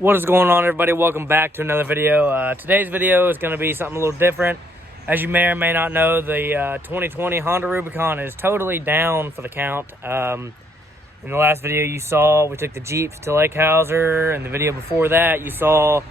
What is going on, everybody? Welcome back to another video. Today's video is going to be something a little different. As you may or may not know, the 2020 Honda Rubicon is totally down for the count. In the last video you saw, we took the Jeeps to Lake Hauser, and the video before that you saw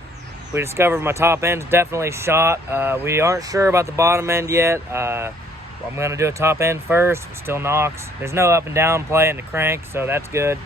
we discovered my top end's definitely shot. We aren't sure about the bottom end yet. I'm going to do a top end first. It still knocks. There's no up and down play in the crank, so that's good.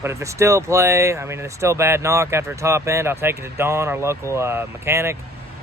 But if it's still play, I mean, it's still bad knock after a top end, I'll take it to Don, our local mechanic,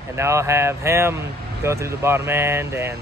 and I'll have him go through the bottom end and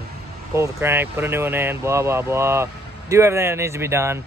pull the crank, put a new one in, blah, blah, blah. Do everything that needs to be done.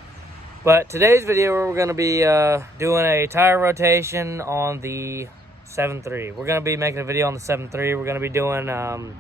But today's video, we're going to be doing a tire rotation on the 7.3. We're going to be making a video on the 7.3. We're going to be doing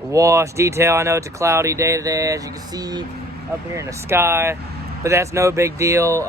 wash detail. I know it's a cloudy day today, as you can see up here in the sky. But that's no big deal.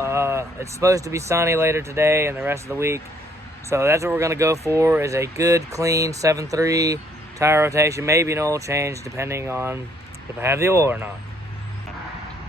It's supposed to be sunny later today and the rest of the week. So that's what we're going to go for, is a good, clean 7.3 tire rotation. Maybe an oil change, depending on if I have the oil or not.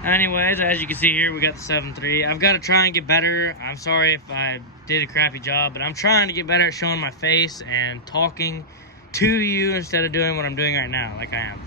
Anyways, as you can see here, we got the 7.3. I've got to try and get better. I'm sorry if I did a crappy job, but I'm trying to get better at showing my face and talking to you instead of doing what I'm doing right now, like I am.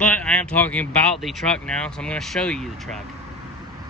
But I am talking about the truck now, so I'm going to show you the truck.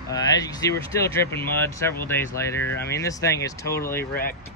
As you can see, we're still dripping mud several days later. I mean, this thing is totally wrecked.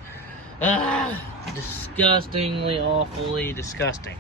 Disgustingly, awfully disgusting.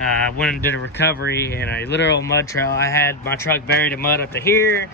I went and did a recovery in a literal mud trail. I had my truck buried in mud up to here,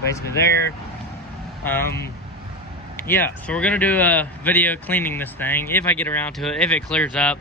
basically there. Yeah, so we're going to do a video cleaning this thing, if I get around to it, if it clears up.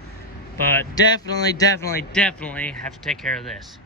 But definitely have to take care of this.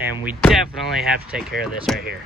And we definitely have to take care of this right here.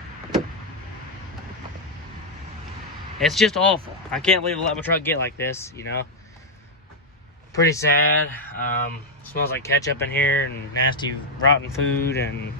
It's just awful. I can't believe I let my truck get like this, you know. Pretty sad. Smells like ketchup in here and nasty rotten food. And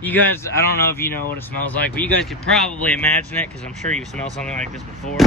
you guys, I don't know if you know what it smells like, but you guys could probably imagine it, because I'm sure you've smelled something like this before.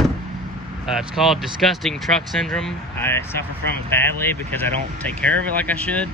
It's called disgusting truck syndrome. I suffer from it badly because I don't take care of it like I should.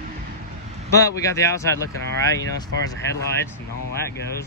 But we got the outside looking all right, you know, as far as the headlights and all that goes.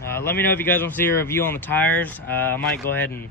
Let me know if you guys want to see a review on the tires. I might go ahead and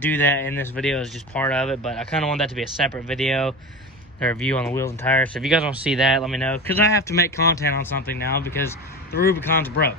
do that in this video as just part of it, but I kind of want that to be a separate video, a review on the wheels and tires. So if you guys want to see that, let me know, because I have to make content on something now because the Rubicon's broke.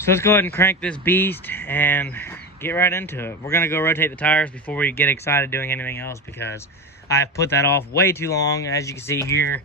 So let's go ahead and crank this beast and get right into it. We're going to go rotate the tires before we get excited doing anything else, because I've put that off way too long. As you can see here,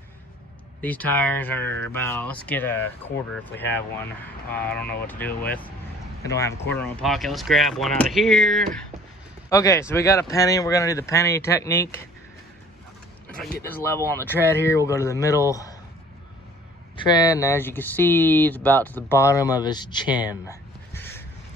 these tires are about, let's get a quarter if we have one. I don't know what to do it with. I don't have a quarter in my pocket. Let's grab one out of here. Okay, so we got a penny. We're gonna do the penny technique. If I get this level on the tread here, we'll go to the middle tread, and as you can see, it's about to the bottom of his chin.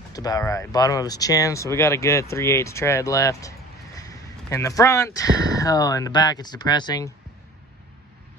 That's about right, bottom of his chin. So we got a good 3/8 tread left. In the front, oh, in the back it's depressing.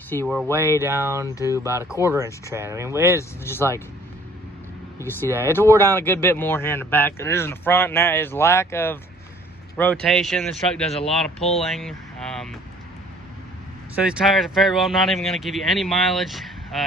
See, we're way down to about a 1/4 inch tread. I mean, it's just like, you can see that. It's wore down a good bit more here in the back than it is in the front, and that is lack of rotation. This truck does a lot of pulling. So these tires are fared well. I'm not even going to give you any mileage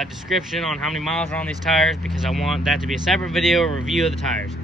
description on how many miles are on these tires, because I want that to be a separate video, a review of the tires.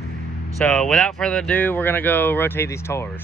So without further ado, we're going to go rotate these tires.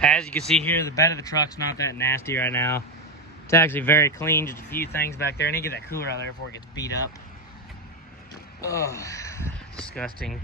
As you can see here, the bed of the truck's not that nasty right now. It's actually very clean, just a few things back there. I need to get that cooler out there before it gets beat up. Ugh, disgusting.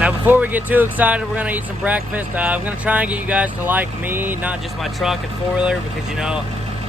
Now, before we get too excited, we're gonna eat some breakfast. I'm gonna try and get you guys to like me, not just my truck and four-wheeler, because, you know,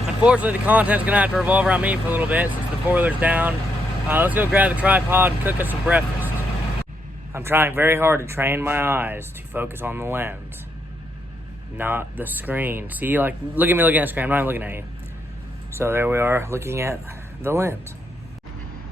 unfortunately, the content's gonna have to revolve around me for a little bit since the four-wheeler's down. Let's go grab the tripod and cook us some breakfast. I'm trying very hard to train my eyes to focus on the lens, not the screen. See, like, look at me looking at the screen. I'm not even looking at you. So there we are, looking at the lens.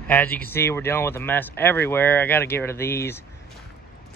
As you can see, we're dealing with a mess everywhere. I gotta get rid of these.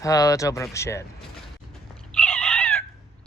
Let's open up the shed.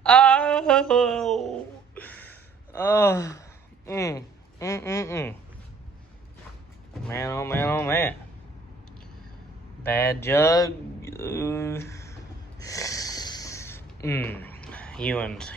Oh! Oh. Man, oh man, oh man. Bad jug. Ewans.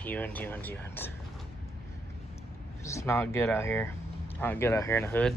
It's not good out here. Not good out here in the hood.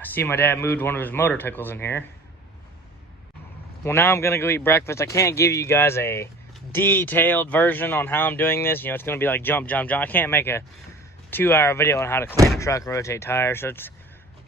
I see my dad moved one of his motorcycles in here. Well, now I'm gonna go eat breakfast. I can't give you guys a detailed version on how I'm doing this. You know, it's gonna be like jump. I can't make a 2-hour video on how to clean a truck and rotate tires. So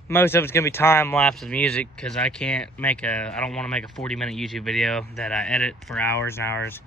most of it's gonna be time lapse of music, because I don't want to make a 40-minute YouTube video that I edit for hours and hours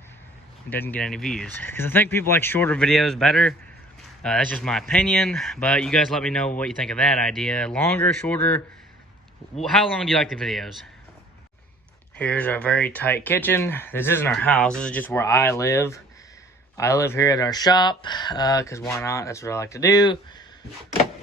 and doesn't get any views. Because I think people like shorter videos better. That's just my opinion, but you guys let me know what you think of that idea. Longer, shorter, how long do you like the videos? Here's our very tight kitchen. This isn't our house, this is just where I live. I live here at our shop, because why not? That's what I like to do.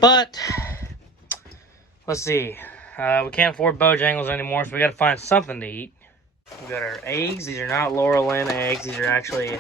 But, let's see. We can't afford Bojangles anymore, so we gotta find something to eat. We got our eggs. These are not Laurel Lynn eggs. These are actually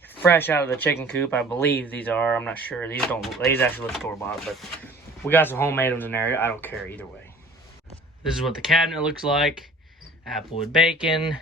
fresh out of the chicken coop, I believe these are. I'm not sure. These actually look store-bought, but we got some homemade ones in there. I don't care either way. This is what the cabinet looks like. Applewood bacon.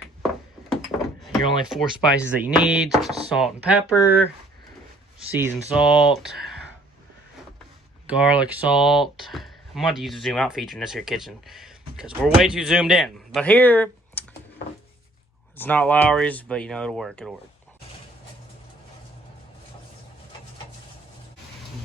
Your only 4 spices that you need: salt and pepper, seasoned salt, garlic salt. I'm going to use the zoom out feature in this here kitchen because we're way too zoomed in. But here, it's not Lowry's, but you know, it'll work.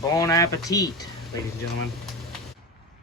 Bon appetit, ladies and gentlemen.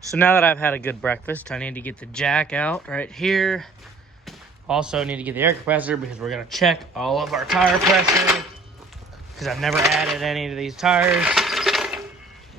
So now that I've had a good breakfast, I need to get the jack out right here. Also need to get the air compressor because we're gonna check all of our tire pressure, because I've never added any to these tires,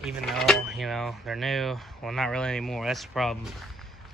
even though, you know, they're new. Well, not really anymore. That's the problem.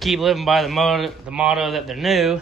Keep living by the motto that they're new.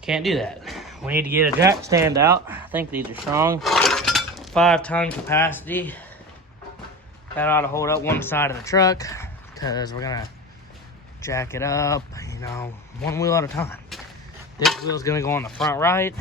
Can't do that. We need to get a jack stand out. I think these are strong. 5-ton capacity. That ought to hold up one side of the truck, because we're gonna jack it up, you know, one wheel at a time. This wheel's gonna go on the front right.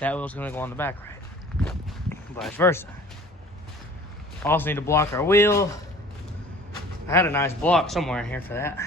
That wheel's gonna go on the back right. Vice versa. Also need to block our wheel. I had a nice block somewhere in here for that.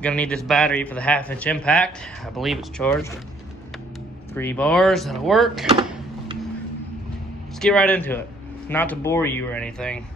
Gonna need this battery for the 1/2-inch impact. I believe it's charged. 3 bars, that'll work. Let's get right into it. Not to bore you or anything.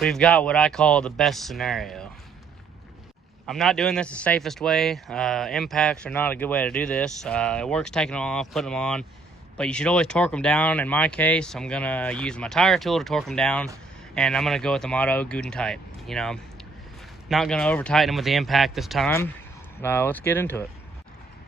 We've got what I call the best scenario. I'm not doing this the safest way. Impacts are not a good way to do this. It works taking them off, putting them on, but you should always torque them down. In my case, I'm gonna use my tire tool to torque them down, and I'm gonna go with the motto good and tight. You know, not gonna over tighten them with the impact this time. Let's get into it.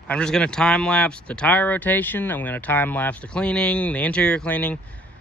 I'm just gonna time lapse the tire rotation. I'm gonna time lapse the cleaning, the interior cleaning.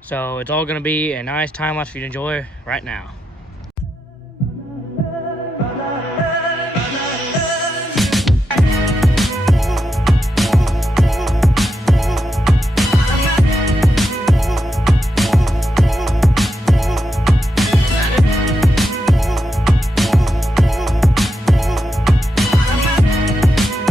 So it's all gonna be a nice time lapse for you to enjoy right now.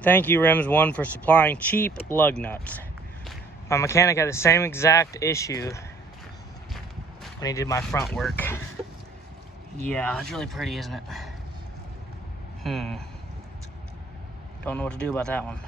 Thank you, Rims One, for supplying cheap lug nuts. My mechanic had the same exact issue when he did my front work. Yeah, it's really pretty, isn't it? Don't know what to do about that one.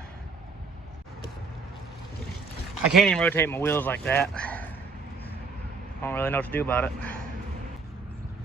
I can't even rotate my wheels like that. I don't really know what to do about it.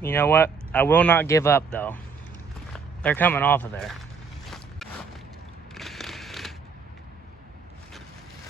You know what? I will not give up, though. They're coming off of there.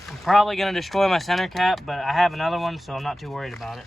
I'm probably gonna destroy my center cap, but I have another one, so I'm not too worried about it.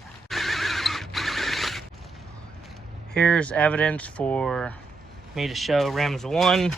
Here's evidence for me to show Rims One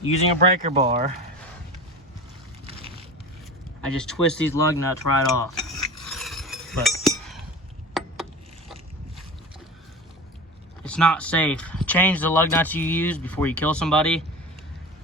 using a breaker bar. I just twist these lug nuts right off. But it's not safe. Change the lug nuts you use before you kill somebody.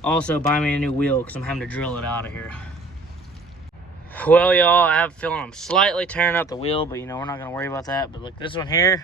Also, buy me a new wheel because I'm having to drill it out of here. Well, y'all, I have a feeling I'm slightly tearing up the wheel, but you know, we're not gonna worry about that. But look, this one here,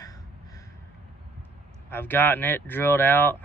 I've gotten it drilled out.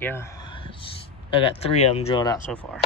Yeah, I got 3 of them drilled out so far.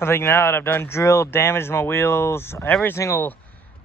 I think now that I've done drilled, damaged my wheels, every single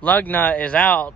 lug nut is out,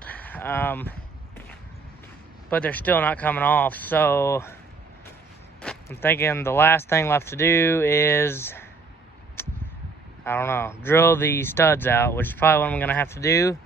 but they're still not coming off. So I'm thinking the last thing left to do is, I don't know, drill the studs out, which is probably what I'm gonna have to do.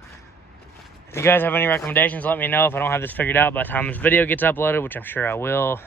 If you guys have any recommendations, let me know if I don't have this figured out by the time this video gets uploaded, which I'm sure I will.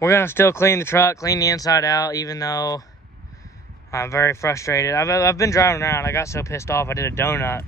We're gonna still clean the truck, clean the inside out, even though I'm very frustrated. I've been driving around. I got so pissed off I did a donut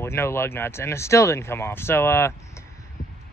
with no lug nuts, and it still didn't come off. So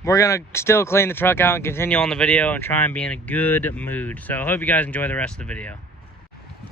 we're gonna still clean the truck out and continue on the video and try and be in a good mood. So I hope you guys enjoy the rest of the video.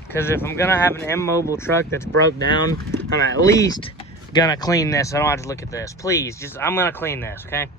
Because if I'm gonna have an immobile truck that's broke down, I'm at least gonna clean this so I don't have to look at this. Please, I'm gonna clean this, okay?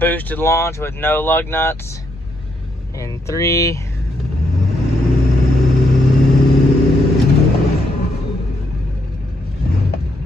Boosted launch with no lug nuts in 3.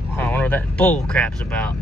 I wonder what that bull crap's about.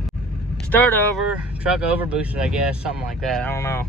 Start over, truck over boosted, I guess, something like that. I don't know.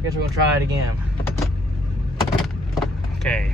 I guess we're gonna try it again. Okay.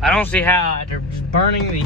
I don't see how after just burning the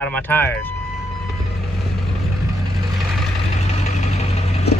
out of my tires.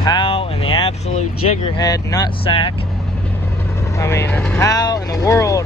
How in the absolute jiggerhead nutsack? I mean, how in the world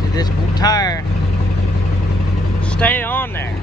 did this tire stay on there?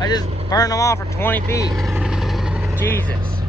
I just burned them off for 20 feet. Jesus.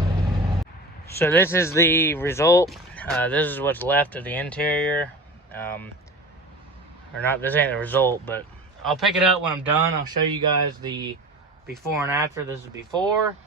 So this is the result. This is what's left of the interior. Or not, this ain't the result, but I'll pick it up when I'm done. I'll show you guys the before and after. This is before,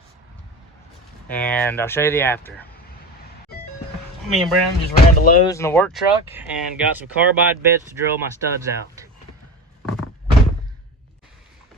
and I'll show you the after. Me and Brandon just ran to Lowe's in the work truck and got some carbide bits to drill my studs out.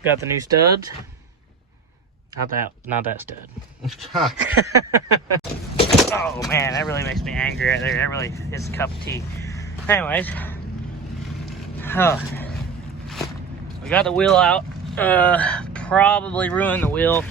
Got the new studs. Not that stud. Oh man, that really makes me angry right there. That really is a cup of tea. Anyways, we got the wheel out. Probably ruined the wheel,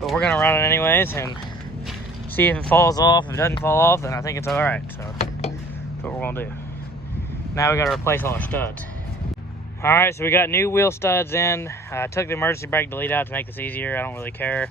but we're gonna run it anyways and see if it falls off. If it doesn't fall off, then I think it's all right. So that's what we're gonna do. Now we gotta replace all our studs. All right, so we got new wheel studs in. I took the emergency brake delete out to make this easier. I don't really care.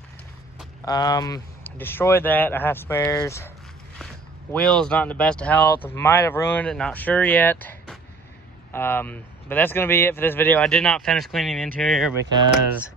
Destroyed that. I have spares. Wheel's not in the best of health. Might have ruined it, not sure yet. But that's gonna be it for this video. I did not finish cleaning the interior because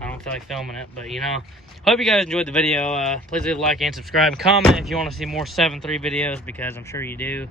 I don't feel like filming it, but you know, hope you guys enjoyed the video. Please leave a like and subscribe and comment if you want to see more 7.3 videos, because I'm sure you do,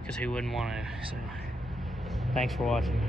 because who wouldn't want to. So thanks for watching.